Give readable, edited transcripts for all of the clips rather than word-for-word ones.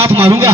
आप मारूंगा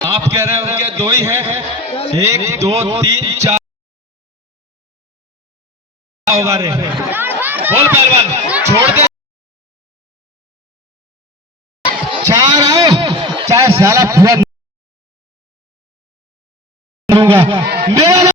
आप कह रहे हैं उनके दो ही है, 1 2 3 4 होगा रे। बोल पहलवान, छोड़ दे। 4 आओ चाहे साला पूरा दूंगा मेरा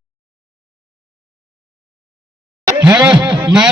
हेलो मैं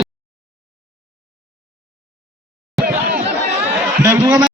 दूंगा मैं